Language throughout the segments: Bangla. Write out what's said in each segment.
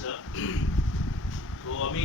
আচ্ছা, তো আমি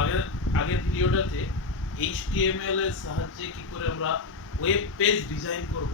আগের আগের ভিডিওটাতে HTML এর সাহায্যে কি করে আমরা ওয়েব পেজ ডিজাইন করব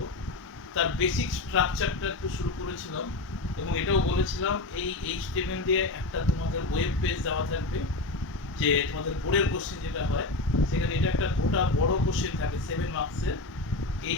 তার বেসিক স্ট্রাকচারটা একটু শুরু করেছিলাম এবং এটাও বলেছিলাম এই HTML দিয়ে একটা তোমাদের ওয়েব পেজ দেওয়া থাকবে, যে তোমাদের বোর্ডের কোশ্চেন যেটা হয় সেখানে এটা একটা গোটা বড় কোশ্চেন থাকে 7 মার্কসের।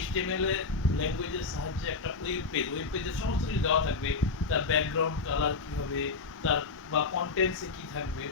HTML এর ল্যাঙ্গুয়েজের সাহায্যে একটা ওয়েব পেজের সমস্ত কিছু দেওয়া থাকবে, তার ব্যাকগ্রাউন্ড কালার কী হবে, তার বা কন্টেন্টসে কী থাকবে,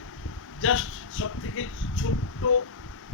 জাস্ট সব থেকে ছোট্ট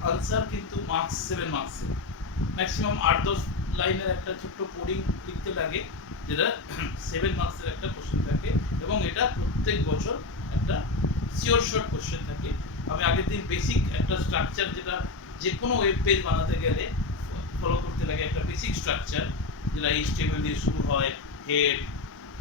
আনসার কিন্তু 7 মার্কসের ম্যাক্সিমাম 8-10 লাইনের একটা ছোট্ট কোডিং লিখতে লাগে, যেটা 7 মার্কসের একটা কোশ্চেন থাকে এবং এটা প্রত্যেক বছর একটা শর্ট কোশ্চেন থাকে। আমি আগের দিন বেসিক একটা স্ট্রাকচার, যেটা যে কোনো ওয়েব পেজ বানাতে গেলে ফলো করতে লাগে, একটা বেসিক স্ট্রাকচার যেটা HTML দিয়ে শুরু হয়, হেড,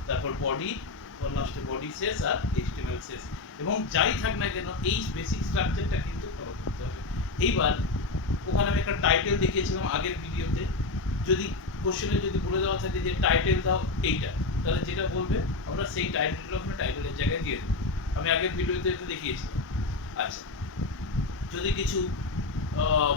তারপর বডি, লাস্টে বডি শেষ আর HTML শেষ, এবং যাই থাক না কেন এই বেসিক স্ট্রাকচারটা কিন্তু ফলো করতে হবে। এইবার ওখানে আমি একটা টাইটেল দেখিয়েছিলাম আগের ভিডিওতে, যদি কোশ্চেনে যদি বলে দেওয়া থাকে যে টাইটেল দাও এইটা, তাহলে যেটা বলবে আমরা সেই টাইটেলটা ওখানে টাইটেলের জায়গায় দিয়ে দেবো। আমি আগের ভিডিওতে এটা দেখিয়েছিলাম। আচ্ছা, যদি কিছু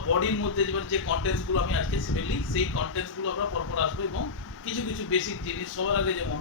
বডির মধ্যে যে কন্টেন্টসগুলো আমি আজকে সিমেনলি সেই কন্টেন্টসগুলো আমরা পরপর আসবো, এবং কিছু কিছু বেসিক জিনিস সবার আগে, যেমন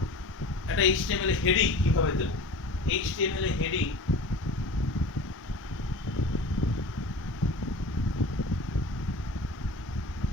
একটা HTML এ হেডিং কীভাবে দেবো। HTML এ হেডিং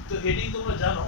তো হেডিং তোমরা জানো,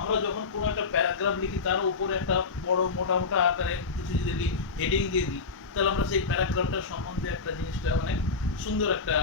আমরা যখন কোনো একটা প্যারাগ্রাফ লিখি তার উপরে একটা বড় মোটা মোটা আকারে কিছু যদি হেডিং দিয়ে দিই, তাহলে আমরা সেই প্যারাগ্রাফটার সম্বন্ধে একটা জিনিসটা অনেক সুন্দর একটা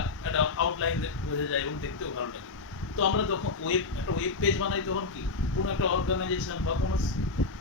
আউটলাইন বোঝা যায় এবং দেখতেও ভালো লাগে। তো আমরা যখন একটা ওয়েব পেজ বানাই, তখন কি কোনো একটা অর্গানাইজেশন বা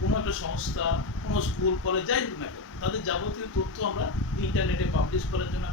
কোনো একটা সংস্থা, কোনো স্কুল কলেজ যাই হোক না কেন, তাদের যাবতীয় তথ্য আমরা ইন্টারনেটে পাবলিশ করার জন্য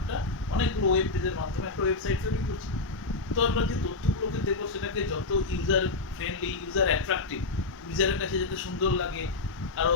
অনেকগুলো ওয়েব পেজের মাধ্যমে একটা ওয়েবসাইট তৈরি করছি। তো আমরা যে তথ্যগুলোকে দেবো সেটাকে যত ইউজার ফ্রেন্ডলি, ইউজার অ্যাট্রাকটিভ, ইউজারের কাছে যাতে সুন্দর লাগে, আরও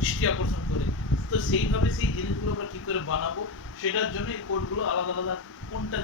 দৃষ্টি আকর্ষণ করে, তো সেইভাবে সেই জিনিসগুলো আমরা কী করে বানাবো, সেটার জন্য এই কোডগুলো আলাদা আলাদা কোনটা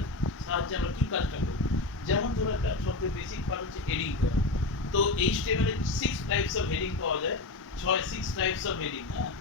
সাহায্যে আমরা কী কাজটা করবো। যেমন ধরো একটা সবথেকে বেসিক পার্ট হচ্ছে হেডিং করা। তো HTML A 6 types of heading পাওয়া যায়, 6 টাইপস অফ হেডিং, হ্যাঁ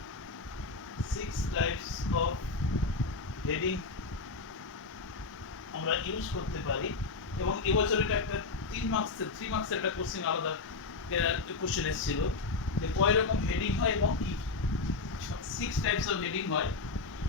6 টাইপস অফ হেডিং আমরা ইউজ করতে পারি। এবং এবছর এটা একটা 3 মার্কসের একটা কোশ্চেন, আলাদা কোশ্চেন এসেছিল যে কয় রকম হেডিং হয় এবং কি 6 টাইপস অফ হেডিং হয়।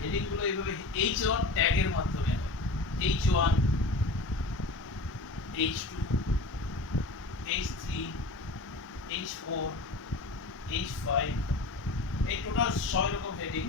হেডিংগুলো এইভাবে H1 ট্যাগের মাধ্যমে হয়, H1, H2, H3, H4, H5, এই টোটাল 6 রকম হেডিং।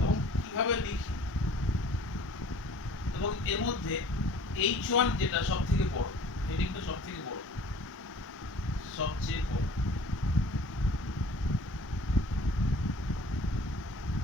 এবং কিভাবে লিখি, এবং এর মধ্যে H1 যেটা সবথেকে বড় হেডিংটা, সবচেয়ে বড়,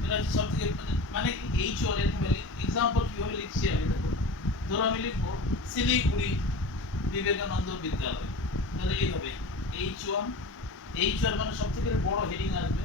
এটা সবথেকে মানে H1 এরকম এক্সাম্পল কিভাবে লিখছি আমি, দেখো ধরো আমি লিখবো শিলিগুড়ি বিবেকানন্দ বিদ্যালয়, তাহলে এইভাবে H1 মানে সবথেকে বড় হেডিং আসবে।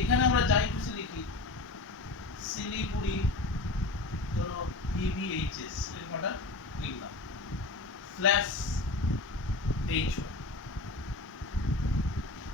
এখানে আমরা যাই খুশি লিখি, শিলিগুড়ি ধরো BBHS এরকমটা লিখলাম স্ল্যাশ H1।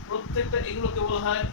প্রত্যেকটা এগুলোকে বলা হয়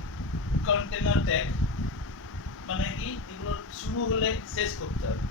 কন্টেনার ট্যাগ, মানে কি এগুলো শুরু হলে শেষ করতে হবে।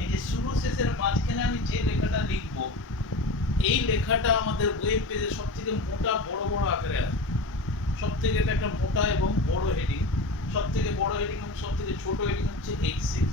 এই যে শুরু শেষের মাঝখানে আমি যে লেখাটা লিখবো, এই লেখাটা আমাদের ওয়েব পেজে সবথেকে মোটা বড় বড় আকারে আসবে। সবথেকে এটা একটা মোটা এবং বড় হেডিং, সবথেকে বড় হেডিং এবং সবথেকে ছোট হেডিং হচ্ছে H6,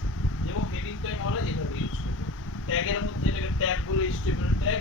এবং হেডিংটা আমরা এভাবে ইউজ করবো। ট্যাগের মধ্যে এটাকে ট্যাগ বলে, HTML ট্যাগ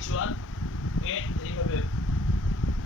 H1 এইভাবে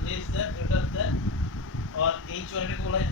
লেস দ্যান, গ্রেটার দ্যান, আর H1 এটাকে বলা হয়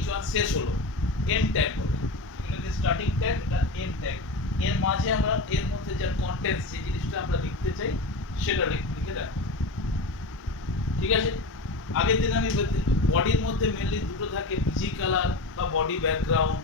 H1 শেষ হলো এন্ড ট্যাগ বলে, এটাকে স্টার্টিং ট্যাগ, এটা এন্ড ট্যাগ। এর মাঝে আমরা এর মধ্যে যে কন্টেন্টস, যে জিনিসটা আমরা লিখতে চাই সেটা লিখে রাখবো, ঠিক আছে। আগের দিন আমি বডির মধ্যে মেনলি দুটো থাকে, ভিজি কালার বা বডি ব্যাকগ্রাউন্ড,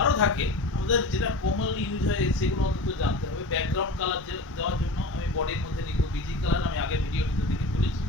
আরও থাকে আমাদের যেটা কমনলি ইউজ হয় সেগুলো অন্তত জানতে হবে। ব্যাকগ্রাউন্ড কালার দেওয়ার জন্য আমি বডির মধ্যে লিখবো ভিজি কালার, আমি আগের ভিডিওটিতে দেখে বলেছি।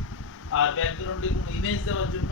আর ব্যাকগ্রাউন্ডে কোনো ইমেজ দেওয়ার জন্য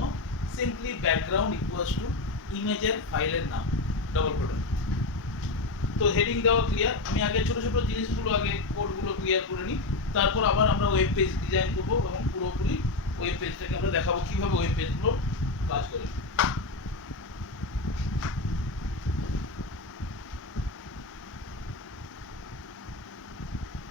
সিম্পলি ব্যাকগ্রাউন্ড ইকুয়ালস টু ইমেজের ফাইলের নাম, ডবল কোটের। তো হেডিং দেওয়া ক্লিয়ার। আমি আগে ছোট ছোট জিনিসগুলো, আগে কোডগুলো ক্লিয়ার করে নিই, তারপর আবার আমরা ওয়েব পেজ ডিজাইন করবো এবং পুরোপুরি ওয়েব পেজটাকে আমরা দেখাবো কীভাবে ওয়েব পেজগুলো কাজ করে।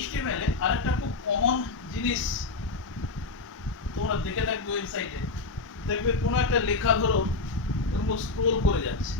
HTML এ আরেকটা খুব কমন জিনিস তোমরা দেখে থাকবে ওয়েবসাইটে, দেখবে কোনো একটা লেখা ধরো এরকম স্ক্রোল করে যাচ্ছে,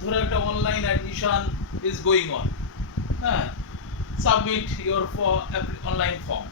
ধরো একটা online admission is going on, হ্যাঁ, সাবমিট ইওর অনলাইন ফর্ম,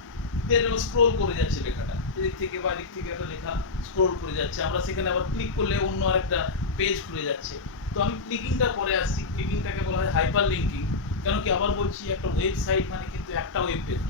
এরকম স্ক্রোল করে যাচ্ছে লেখাটা, এদিক থেকে বা এদিক থেকে একটা লেখা স্ক্রোল করে যাচ্ছে, আমরা সেখানে আবার ক্লিক করলে অন্য আরেকটা পেজ খুলে যাচ্ছে। তো আমি ক্লিকিংটা পরে আসছি, ক্লিকিংটাকে বলা হয় হাইপার লিঙ্কিং। কেন কি আবার বলছি, একটা ওয়েবসাইট মানে কিন্তু একটা ওয়েব পেজ,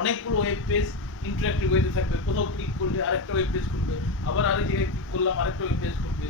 অনেকগুলো ওয়েব পেজ ইন্টারঅ্যাক্টিভ ওয়েতে থাকবে, কোথাও ক্লিক করলে আরেকটা ওয়েব পেজ খুলবে, আবার আরেক জায়গায় ক্লিক করলাম আরেকটা ওয়েব পেজ খুলবে,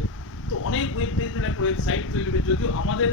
তো অনেক ওয়েব পেজের একটা ওয়েবসাইট তৈরি হবে। যদিও আমাদের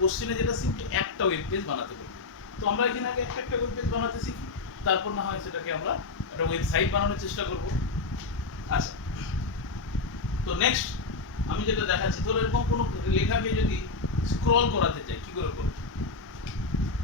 কোশ্চেনে যেটা সিম্পলি একটা ওয়েব পেজ বানাতে পারবে, তো আমরা এখানে আগে একটা ওয়েব পেজ বানাতে শিখি, তারপর না হয় সেটাকে আমরা একটা ওয়েবসাইট বানানোর চেষ্টা করব। আচ্ছা, তো নেক্সট আমি যেটা দেখাচ্ছি, ধরো এরকম কোনো লেখাকে যদি স্ক্রল করাতে চাই, কি করে করব?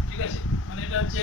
ঠিক আছে, মানে এটা হচ্ছে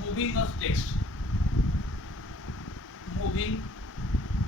মুভিং অফ টেক্সট, মুভিং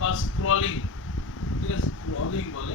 বা স্ক্রলিং, ঠিক আছে, স্ক্রলিং বলে,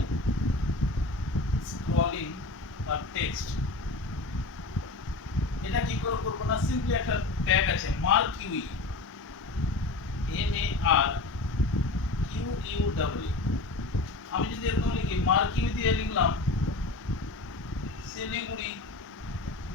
স্ক্রলিং আর টেক্সট, এটা কি করে করব না, সিম্পলি একটা ট্যাগ আছে মার্ক ইউই, MARQUE, আমি যদি এরকম লিখি মার্ক ইউ দিয়ে লিখলাম শিলিগুড়ি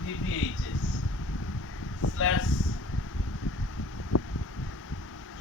VPHS স্ল্যাশ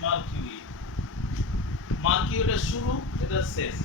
মার্কিউই, মার্কিউটা শুরু, এটা শেষ,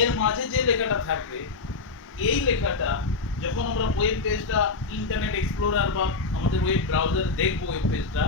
এর মাঝে যে লেখাটা থাকবে, এই লেখাটা যখন আমরা ওয়েব পেজটা ইন্টারনেট এক্সপ্লোরার বা আমাদের ওয়েব ব্রাউজারে দেখবো ওয়েব পেজটা,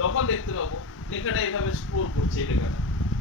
তখন দেখতে পাবো লেখাটা এইভাবে স্ক্রোল করছে, এই লেখাটা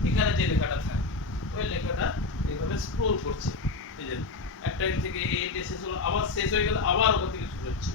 এখানে যে লেখাটা থাকবে ওই লেখাটা এইভাবে স্ক্রোল করছে, এই যে একটা এন্ড থেকে এই শেষ হলো, আবার শেষ হয়ে গেল, আবার ওখান থেকে শুরু হচ্ছে,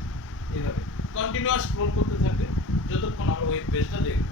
এইভাবে কন্টিনিউয়াস স্ক্রোল করতে থাকবে যতক্ষণ আমরা ওয়েব পেজটা দেখব।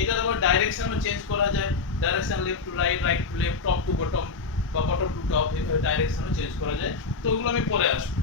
এটার আবার ডাইরেকশনও চেঞ্জ করা যায়, direction left to right, right to left, top to bottom বা বটম টু টপ, এইভাবে ডাইরেকশনও চেঞ্জ করা যায়। তো ওগুলো আমি পরে আসবো।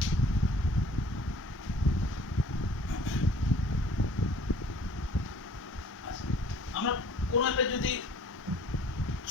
আচ্ছা, আমরা কোনো একটা যদি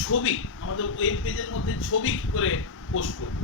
ছবি আমাদের ওয়েব পেজের মধ্যে ছবি কি করে পোস্ট করব,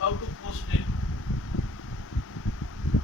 how to post it,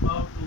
how to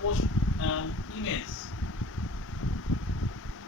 post an image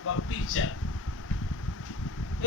বা পিকচার,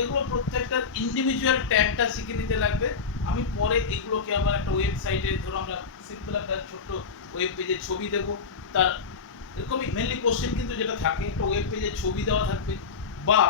এগুলো প্রত্যেকটা ইন্ডিভিজুয়াল ট্যাগটা শিখে নিতে লাগবে। আমি পরে এগুলোকে আবার একটা ওয়েবসাইটে, ধরো আমরা সিম্পল একটা ছোট্ট ওয়েব পেজের ছবি দেবো, তার এরকমই মেনলি কোশ্চেন কিন্তু যেটা থাকে, একটা ওয়েব পেজের ছবি দেওয়া থাকবে বা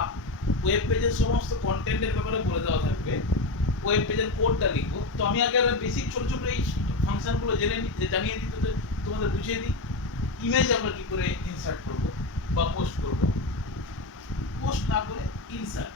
ওয়েব পেজের সমস্ত কন্টেন্টের ব্যাপারে বলে দেওয়া থাকবে, ওয়েব পেজের কোডটা লিখবো। তো আমি আগে বেসিক ছোট ছোট এই ফাংশনগুলো জানিয়ে দিতে তোমাদের বুঝিয়ে দিই। ইমেজ আমরা কি করে ইনসার্ট করব বা পোস্ট করব, পোস্ট না করে ইনসার্ট,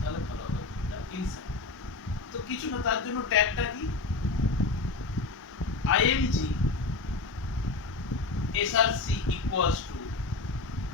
তাহলে ভালো হবে, ইনসার্ট। তো কিছু না, তার জন্য ট্যাগটা কি, img src equals to,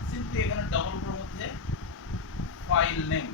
simply এখানে ডাবল কোটের মধ্যে file name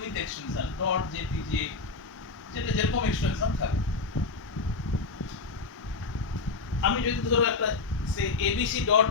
with extension dot JPG, যেটা যেরকম এক্সটেনশন থাকে। আমি যদি ধরো একটা সে abc ডট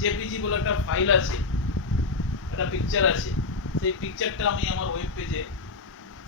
জেপিজি বলে একটা ফাইল আছে, একটা পিকচার আছে, সেই পিকচারটা আমি আমার ওয়েব পেজে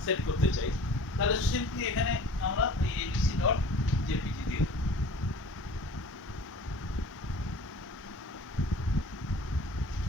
সেট করতে চাই, তাহলে সিম্পলি এখানে আমরা এই abc ডট জেপিজি দিয়ে দেব।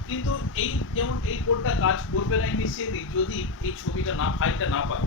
কিন্তু এই যেমন এই কোডটা কাজ করবে না ইনিশিয়ালি যদি এই ছবিটা না, ফাইলটা না পাই,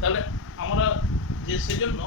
তাহলে আমরা যে সেজন্য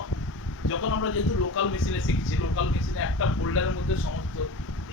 যখন আমরা যেহেতু লোকাল মেশিনে শিখছি, লোকাল মেশিনে একটা ফোল্ডারের মধ্যে সমস্ত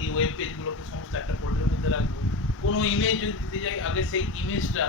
এই ওয়েব পেজগুলোকে সমস্ত একটা ফোল্ডারের মধ্যে রাখবো। কোনো ইমেজ যদি দিতে যাই, আগে সেই ইমেজটা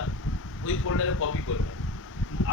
ওই ফোল্ডারে কপি করবে,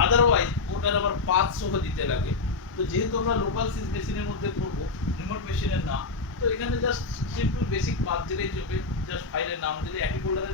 আদারওয়াইজ ওটার আবার পাথ সহ দিতে লাগে। তো যেহেতু আমরা লোকাল মেশিনের মধ্যে করবো, রিমোট মেশিনের না, তো এখানে জাস্ট সিম্পল বেসিক পাথ দিলেই চলবে, জাস্ট ফাইলের নাম দিলে, একই ফোল্ডারে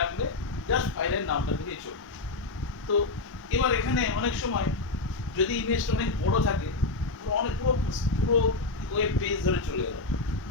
রাখলে জাস্ট ফাইলের নামটা দিলেই চলবে। তো এবার এখানে অনেক সময় যদি ইমেজটা অনেক বড় থাকে, অনেক পুরো ওয়েব পেজ ধরে চলে গেল,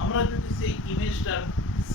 আমরা যদি সেই ইমেজটার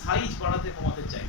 সাইজ বাড়াতে কমাতে চাই,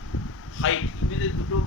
হাইট, ইমেজের দুটো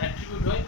অ্যাট্রিবিউট হয়,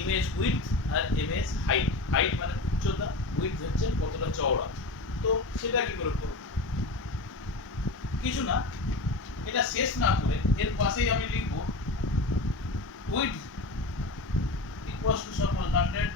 ইমেজ উইডথ আর ইমেজ হাইট। হাইট মানে উচ্চতা, উইডথ হচ্ছে কতটা চওড়া। তো সেটা কি করে করব, কিছু না, এটা শেষ না করে এর পাশেই আমি লিখব width equals to 100,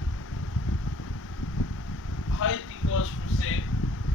height equals to say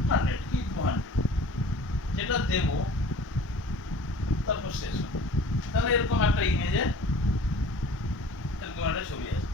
100 কি 200 যেটা দেব তারপর শেষ হবে। তাহলে এরকম একটা ইমেজে এরকম একটা ছবি আসবে,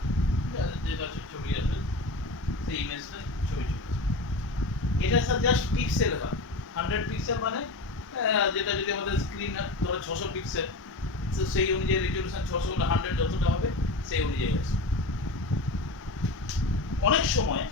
যেটা ছবি আসবে সেই ইমেজটা ছবি চলে আসবে। এটা স্যার জাস্ট পিক্সেল হয়, 100 পিক্সেল মানে যেটা যদি আমাদের স্ক্রিন ধরো 600 পিক্সেল, তো সেই অনুযায়ী রেজলিউশন 600 হলে 100 যতটা হবে সেই অনুযায়ী আসবে। অনেক সময়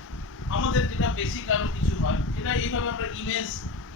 আমাদের যেটা বেসিক আরো কিছু হয়, এটা এইভাবে আমরা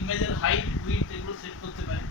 ইমেজের হাইট উইডথ এগুলো সেট করতে পারি।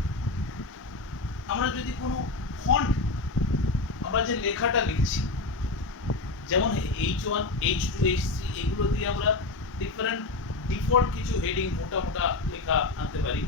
আমরা যদি কোনো ফন্ট, আমরা যে লেখাটা লিখছি যেমন H1 H2 H3 এগুলো দিয়ে আমরা ডিফারেন্ট ডিফল্ট কিছু হেডিং মোটা মোটা লেখা আনতে পারি,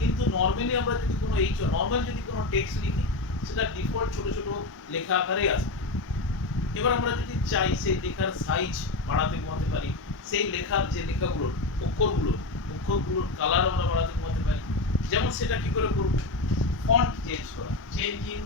কিন্তু নরমালি আমরা যদি কোনো নরমাল যদি কোনো টেক্সট লিখি সেটা ডিফল্ট ছোট ছোট লেখা আকারেই আসবে। এবার আমরা যদি চাই সেই লেখার সাইজ বাড়াতে কমাতে পারি, সেই লেখার যে লেখাগুলোর অক্ষরগুলোর কালার আমরা বাড়াতে কমাতে পারি। যেমন সেটা কি করে করব, ফন্ট চেঞ্জ করা, চেঞ্জিং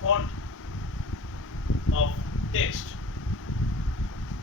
ফন্ট অফ টেক্সট।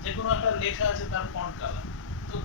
যে কোনো একটা লেখা আছে তার ফন্ট কালার, তো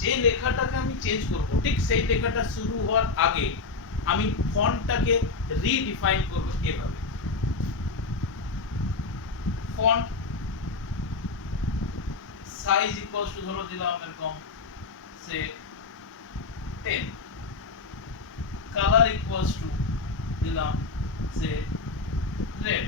যে লেখাটাকে আমি চেঞ্জ করব ঠিক সেই লেখাটা শুরু হওয়ার আগে আমি ফন্টটাকে রিডিফাইন করব এভাবে, ফন্ট সাইজ ইকুয়ালস টু ধরো দিলাম এরকম সে 10, কালার ইকুয়ালস টু দিলাম সে রেড।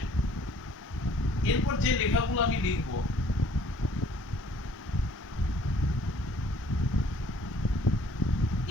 এরপর যে লেখাগুলো আমি লিখব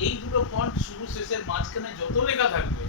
এই দুটো ফন্ট শুরু শেষের মাঝখানে যত লেখা থাকবে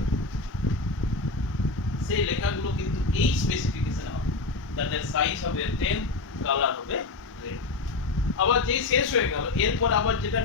সেই লেখাগুলো কিন্তু এই স্পেসিফিকেশন হবে, তাদের সাইজ হবে 10, কালার হবে রেড। আবার যেই শেষ হয়ে গেল এরপর আবার যেটা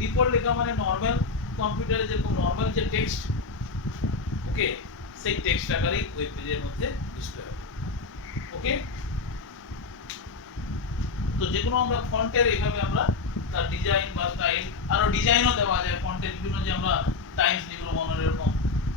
ডিফল্ট লেখা মানে নরমাল কম্পিউটারে যেরকম নরমাল যে টেক্সট, ওকে, সেই টেক্সট আকারেই ওয়েব পেজের মধ্যে ডিসপ্লে হবে। ওকে, তো যেকোনো আমরা ফন্টের এইভাবে আমরা তার ডিজাইন বা স্টাইল, আরো ডিজাইনও দেওয়া যায় ফন্টের বিভিন্ন, যে আমরা টাইমস নিউ রোমান এরকম,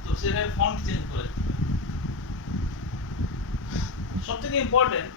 তো সেভাবে ফন্ট চেঞ্জ করে দিতে পারি। সবথেকে ইম্পর্টেন্ট,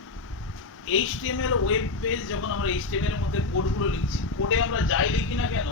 HTML ওয়েব পেজ যখন আমরা HTML এর মধ্যে কোডগুলো লিখছি, কোডে আমরা যাই লিখি না কেন,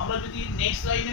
আমরা যদি নেক্সট লাইনে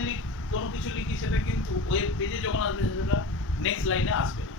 কোনো কিছু লিখি সেটা কিন্তু ওয়েব পেজে যখন আসবে সেটা নেক্সট লাইনে আসবে না।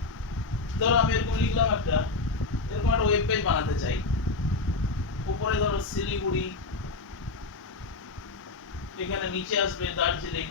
ধরো আমি এরকম লিখলাম এরকম একটা ওয়েব পেজ বানাতে চাই, উপরে ধরো শিলিগুড়ি, এখানে নিচে আসবে দার্জিলিং,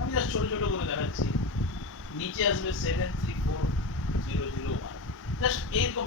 আমি জাস্ট ছোট ছোট করে দেখাচ্ছি, নিচে আসবে 734001, জাস্ট এইরকম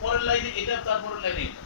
পরের লাইনে এটা, তারপরের লাইনে এটা।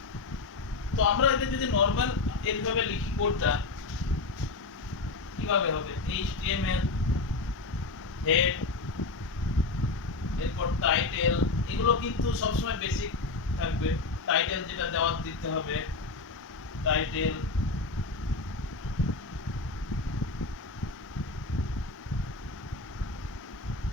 তো আমরা এটা যদি নরমাল এইভাবে লিখি কোডটা কিভাবে হবে, HTML হেড, এরপর টাইটেল, এগুলো কিন্তু সবসময় বেসিক থাকবে। টাইটেল যেটা দেওয়ার দিতে হবে, টাইটেল,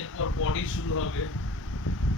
এরপর বডি শুরু হবে।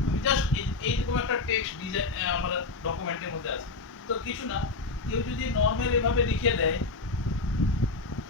আমি জাস্ট এইরকম একটা টেক্সট ডিজাইন আমার ডকুমেন্টের মধ্যে আছে, তো কিছু না, কেউ যদি নরমাল এভাবে লিখে দেয়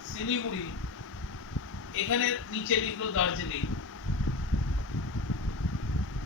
শিলিগুড়ি, এখানে নিচে লিখলো দার্জিলিং,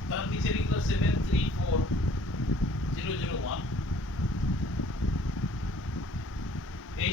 তার নিচে লিখলো 734001,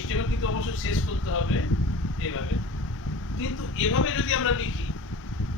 HTML কিন্তু অবশ্যই শেষ করতে হবে এইভাবে। কিন্তু এভাবে যদি আমরা লিখি,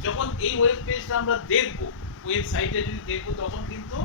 যখন এই ওয়েব পেজটা আমরা দেখব, ওয়েবসাইটে যদি দেখব, তখন কিন্তু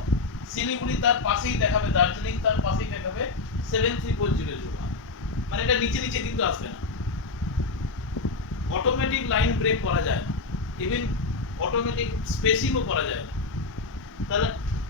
শিলিগুড়ি তার পাশেই দেখাবে, দার্জিলিং তার পাশেই দেখাবে 734001, মানে এটা নিচে নিচে কিন্তু আসবে না। অটোমেটিক লাইন ব্রেক করা যায় না, ইভেন অটোমেটিক স্পেসিংও করা যায় না। তাহলে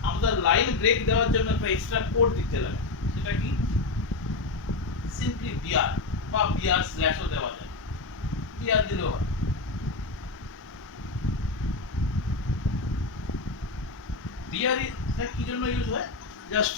আমাদের লাইন ব্রেক দেওয়ার জন্য একটা এক্সট্রা কোড দিতে লাগে, সেটা কি সিম্পলি বিআর বা বিআর স্ল্যাশও দেওয়া যায়, বিআর দিলেও হয়। বিআর কি জন্য ইউজ হয়, জাস্ট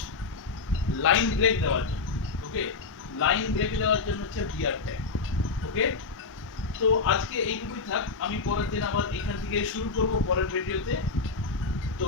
লাইন ব্রেক দেওয়ার জন্য। ওকে, লাইন ব্রেক দেওয়ার জন্য হচ্ছে বিআর ট্যাগ। ওকে, তো আজকে এইটুকুই থাক, আমি পরের দিন আবার এখান থেকে শুরু করব পরের ভিডিওতে। তো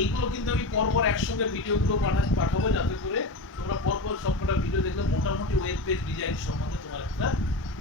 এইগুলো কিন্তু আমি পরপর একসঙ্গে ভিডিওগুলো পাঠাবো, যাতে করে তোমরা পরপর সবকটা ভিডিও দেখলে মোটামুটি ওয়েব পেজ ডিজাইন সম্বন্ধে তোমার একটা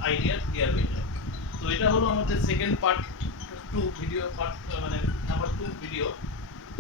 আইডিয়া ক্লিয়ার হয়ে যায়। তো এটা হলো আমাদের সেকেন্ড পার্ট 2 ভিডিও, পার্ট মানে নাম্বার 2 ভিডিও।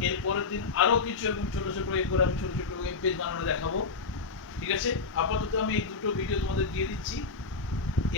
এর পরের দিন আরও কিছু এবং ছোটো ছোটো এ করে আমি ছোটো ছোটো ওয়েব পেজ বানানো দেখাবো। ঠিক আছে, আপাতত আমি এই দুটো ভিডিও তোমাদের দিয়ে দিচ্ছি।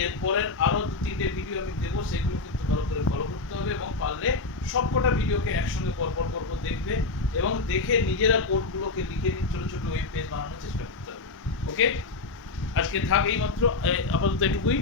এরপরের আরও 2-3টে ভিডিও আমি দেবো, সেগুলো কিন্তু ভালো করে ফলো করতে হবে এবং পারলে সবকটা ভিডিওকে একসঙ্গে পরপর পরপর দেখবে এবং দেখে নিজেরা কোডগুলোকে লিখে নিয়ে ছোটো ছোটো ওয়েব পেজ বানানোর চেষ্টা করতে হবে। ওকে, আজকে থাক এইমাত্র, আপাতত এটুকুই।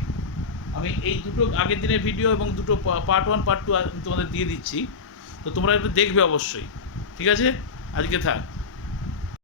আমি এই দুটো আগের দিনের ভিডিও এবং দুটো পার্ট 1 পার্ট 2 আমি তোমাদের দিয়ে দিচ্ছি, তো তোমরা একটু দেখবে অবশ্যই। ঠিক আছে, আজকে থাক।